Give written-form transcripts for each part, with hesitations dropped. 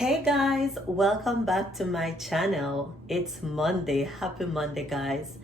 Hey guys, welcome back to my channel. It's Monday. Happy Monday, guys.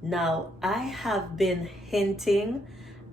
Now, I have been hinting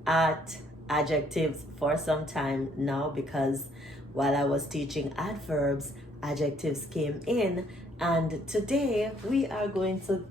at adjectives for some time now because while I was teaching adverbs, adjectives came in, and today we are going to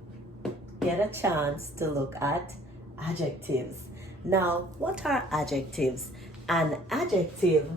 get a chance to look at adjectives. Now, what are adjectives? An adjective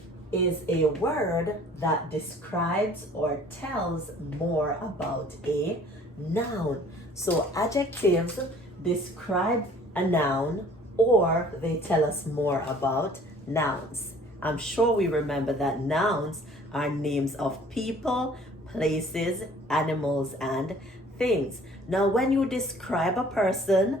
is a word that describes or tells more about a noun. So adjectives describe a noun or they tell us more about nouns. I'm sure we remember that nouns are names of people, places, animals, and things. Now, when you describe a person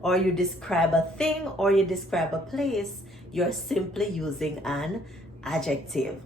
or you describe a thing or you describe a place, you're simply using an adjective.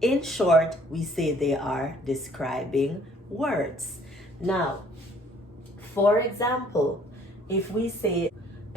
In short, we say they are describing words. Now, for example, if we say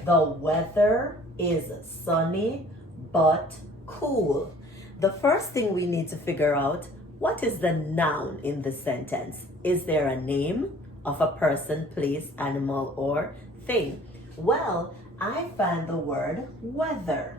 the weather is sunny but cool, the first thing we need to figure out, what is the noun in the sentence? Is there a name of a person, place, animal, or thing? Well, I find the word weather.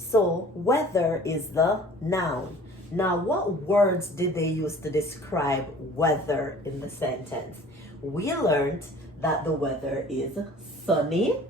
So weather is the noun. Now, what words did they use to describe weather in the sentence? We learned that the weather is sunny.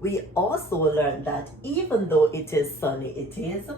We also learned that even though it is sunny, it is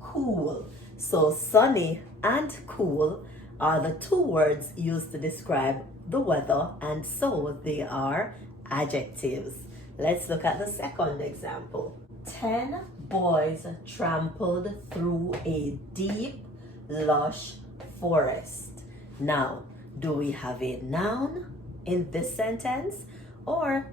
cool. So sunny and cool are the two words used to describe the weather, and so they are adjectives. Let's look at the second example. 10 boys trampled through a deep, lush forest. Now, do we have a noun in this sentence, or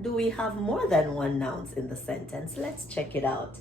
do we have more than one noun in the sentence? Let's check it out.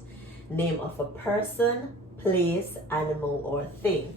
Name of a person, place, animal, or thing.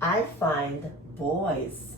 I find boys.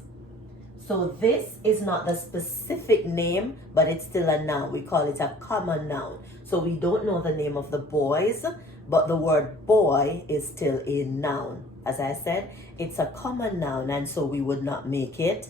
So this is not the specific name, but it's still a noun. We call it a common noun. So we don't know the name of the boys, but the word boy is still a noun. As I said, it's a common noun, and so we would not make it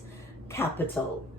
capital.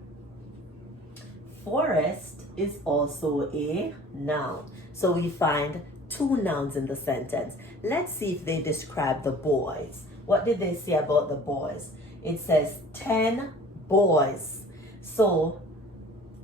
Forest is also a noun. So we find two nouns in the sentence. Let's see if they describe the boys. What did they say about the boys? It says 10 boys. So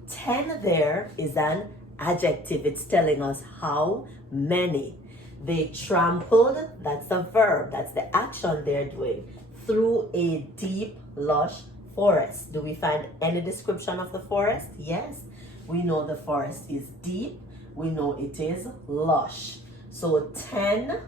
10 there is an adjective. It's telling us how many. They trampled, that's a verb, that's the action they're doing, through a deep, lush forest. Do we find any description of the forest? Yes. We know the forest is deep. We know it is lush. So 10,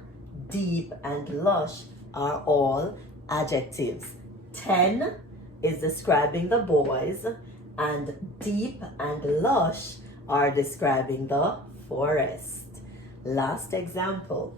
deep, and lush are all adjectives. 10 is describing the boys, and deep and lush are describing the forest. Last example.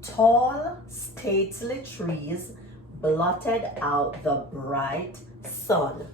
Tall, stately trees blotted out the bright sun.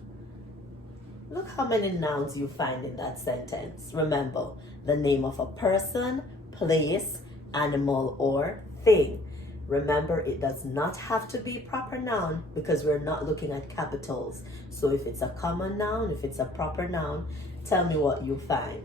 Look how many nouns you find in that sentence. Remember, the name of a person, place, animal, or thing. Remember, it does not have to be proper noun because we're not looking at capitals. So if it's a common noun, if it's a proper noun, tell me what you find.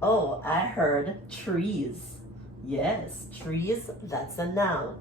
Oh, I heard trees. Yes, trees, that's a noun.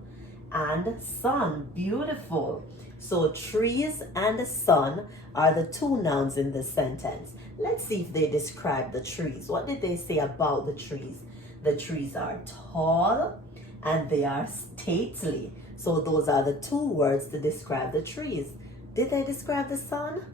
And sun, beautiful. So trees and sun are the two nouns in this sentence. Let's see if they describe the trees. What did they say about the trees? The trees are tall and they are stately. So those are the two words to describe the trees. Did they describe the sun?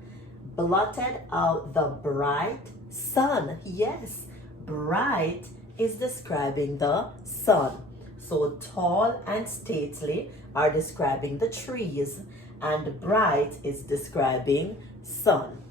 Blotted out the bright sun. Yes, bright is describing the sun. So tall and stately are describing the trees, and bright is describing sun.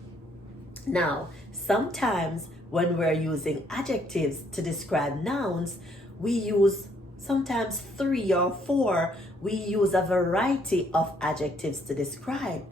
Now, sometimes when we're using adjectives to describe nouns, we use sometimes 3 or 4. We use a variety of adjectives to describe.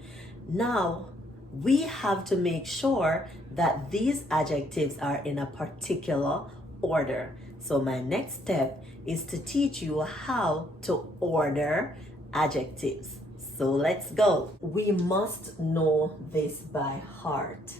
Now, we have to make sure that these adjectives are in a particular order. So my next step is to teach you how to order adjectives. So let's go. We must know this by heart.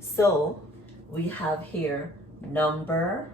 So we have here number,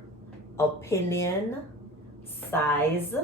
opinion, size,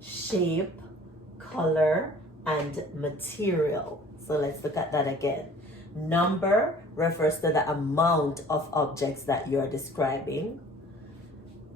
shape, color, and material. So let's look at that again. Number refers to the amount of objects that you're describing.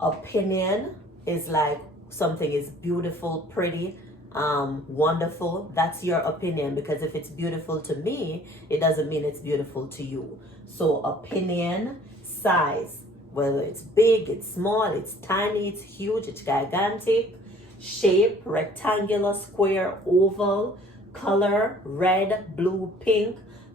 Opinion is like something is beautiful, pretty, wonderful. That's your opinion, because if it's beautiful to me, it doesn't mean it's beautiful to you. So opinion. Size, whether it's big, it's small, it's tiny, it's huge, it's gigantic. Shape, rectangular, square, oval. Color, red, blue, pink.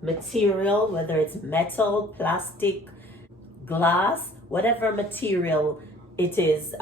Material, whether it's metal, plastic, glass, whatever material it is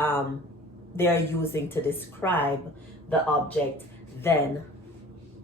they're using to describe the object, then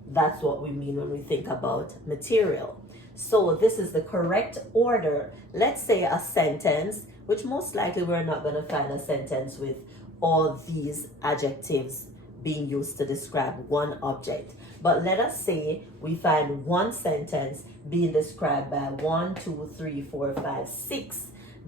that's what we mean when we think about material. So this is the correct order. Let's say a sentence, which most likely we're not going to find a sentence with all these adjectives being used to describe one object. But let us say we find one sentence being described by 1, 2, 3, 4, 5, 6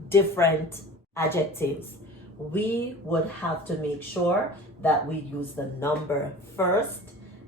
different adjectives. We would have to make sure that we use the number first,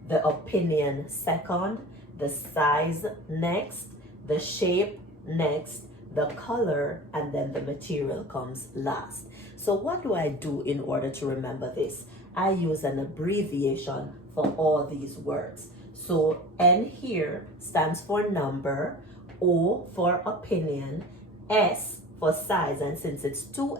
the opinion second, the size next, the shape next, the color, and then the material comes last. So what do I do in order to remember this? I use an abbreviation for all these words. So N here stands for number, O for opinion, S for size, and since it's two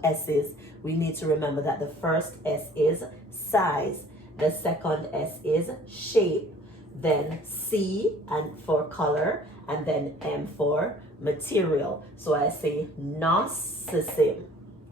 S's, we need to remember that the first S is size, the second S is shape, then C and for color, and then M for material. So I say narcissism.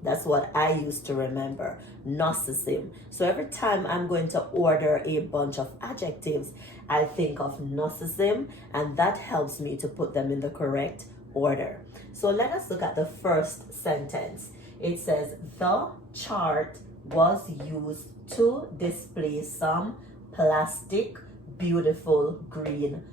That's what I used to remember, narcissism. So every time I'm going to order a bunch of adjectives, I think of narcissism, and that helps me to put them in the correct order. So let us look at the first sentence. It says, the chart was used to display some plastic, beautiful green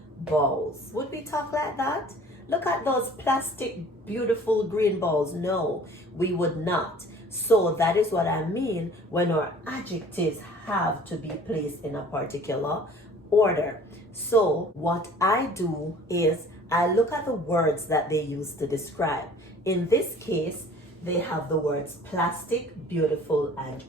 balls. Would we talk like that? Look at those plastic, beautiful green balls. No, we would not. So that is what I mean when our adjectives have to be placed in a particular order. So what I do is I look at the words that they use to describe. In this case, they have the words plastic, beautiful, and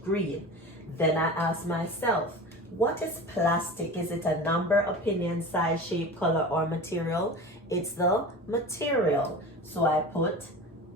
green. Then I ask myself, what is plastic? Is it a number, opinion, size, shape, color, or material? It's the material. So I put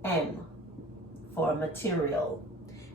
M for material.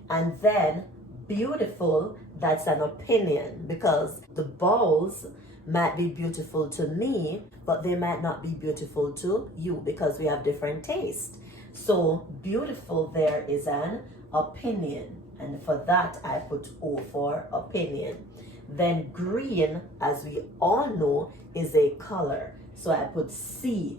And then beautiful, that's an opinion, because the balls might be beautiful to me, but they might not be beautiful to you because we have different tastes. So beautiful there is an opinion, and for that I put O for opinion. Then green, as we all know, is a color, so I put C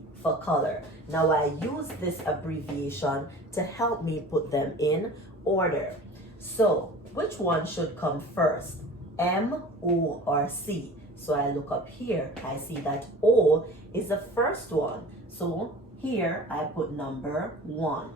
for color. Now I use this abbreviation to help me put them in order. So which one should come first, M, O, or C? So I look up here, I see that O is the first one. So here I put number 1.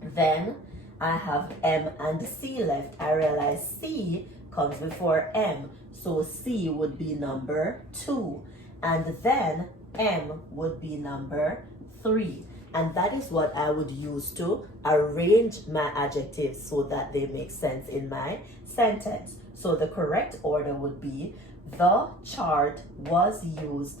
Then I have M and C left. I realize C comes before M. So C would be number 2. And then M would be number 3. And that is what I would use to arrange my adjectives so that they make sense in my sentence. So the correct order would be, the chart was used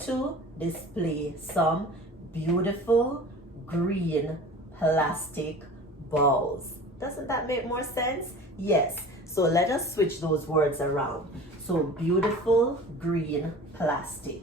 to display some beautiful green plastic balls. Doesn't that make more sense? Yes. So let us switch those words around. So beautiful green plastic.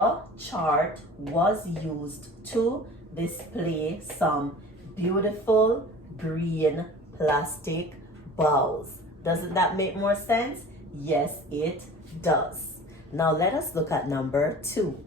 A chart was used to display some beautiful green plastic balls. Doesn't that make more sense? Yes, it does. Now let us look at number 2.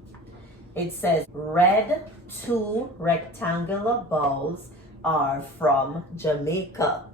It says red 2 rectangular balls are from Jamaica.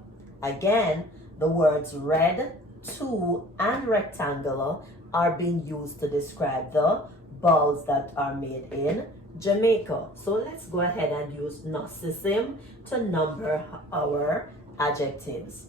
Again, the words red, 2, and rectangular are being used to describe the balls that are made in Jamaica. So let's go ahead and use narcissism to number our adjectives.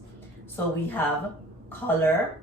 So we have color,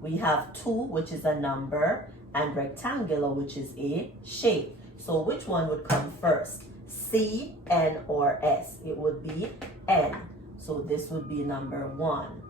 we have 2, which is a number, and rectangular, which is a shape. So which one would come first? C, N, or S? It would be N. So this would be number 1.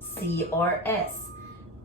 C or S?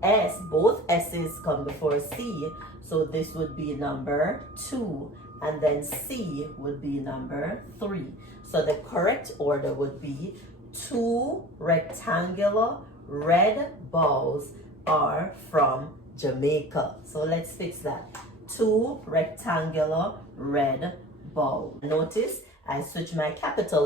S, both S's come before C. So this would be number 2. And then C would be number 3. So the correct order would be 2 rectangular red balls are from Jamaica. So let's fix that. 2 rectangular red balls. Notice I switch my capital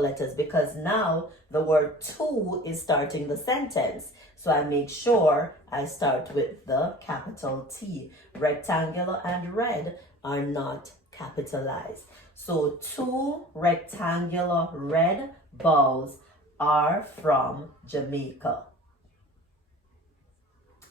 letters because now the word 2 is starting the sentence. So I make sure I start with the capital T. Rectangular and red are not capitalized. So 2 rectangular red balls are from Jamaica.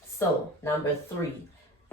So number 3,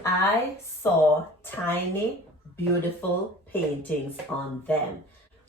I saw tiny, beautiful paintings on them.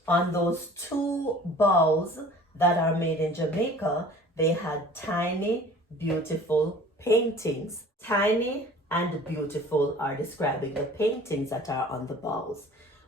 On those 2 balls that are made in Jamaica, they had tiny, beautiful paintings. Tiny and beautiful are describing the paintings that are on the balls.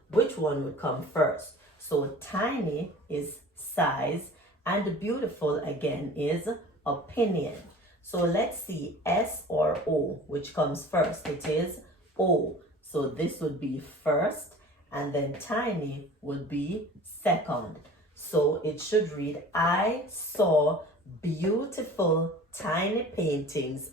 Which one would come first? So tiny is size and beautiful again is opinion. So let's see, S or O, which comes first? It is O. So this would be first, and then tiny would be second. So it should read, I saw beautiful tiny paintings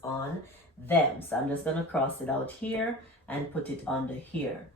on them. So I'm just going to cross it out here and put it under here.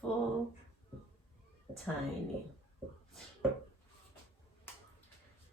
Full, tiny.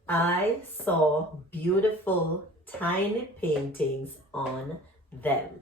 I saw beautiful tiny paintings on them.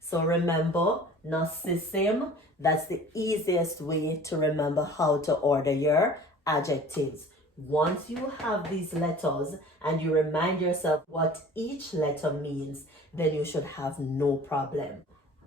So remember, narcissism, that's the easiest way to remember how to order your adjectives. Once you have these letters and you remind yourself what each letter means, then you should have no problem.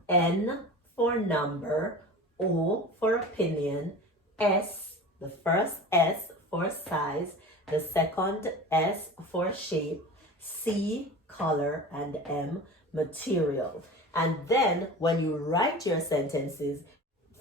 N for number, O for opinion, S, the first S for size, the second S for shape, C, color, and M, material. And then when you write your sentences,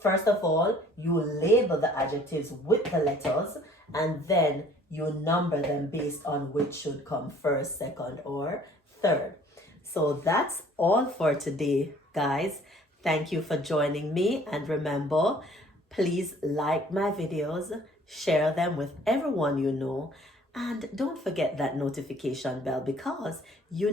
first of all, you label the adjectives with the letters, and then you number them based on which should come first, second, or third. So that's all for today, guys. Thank you for joining me. And remember, please like my videos, share them with everyone you know, and don't forget that notification bell because you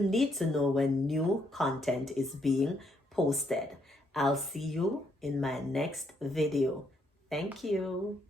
need to know when new content is being posted. I'll see you in my next video. Thank you.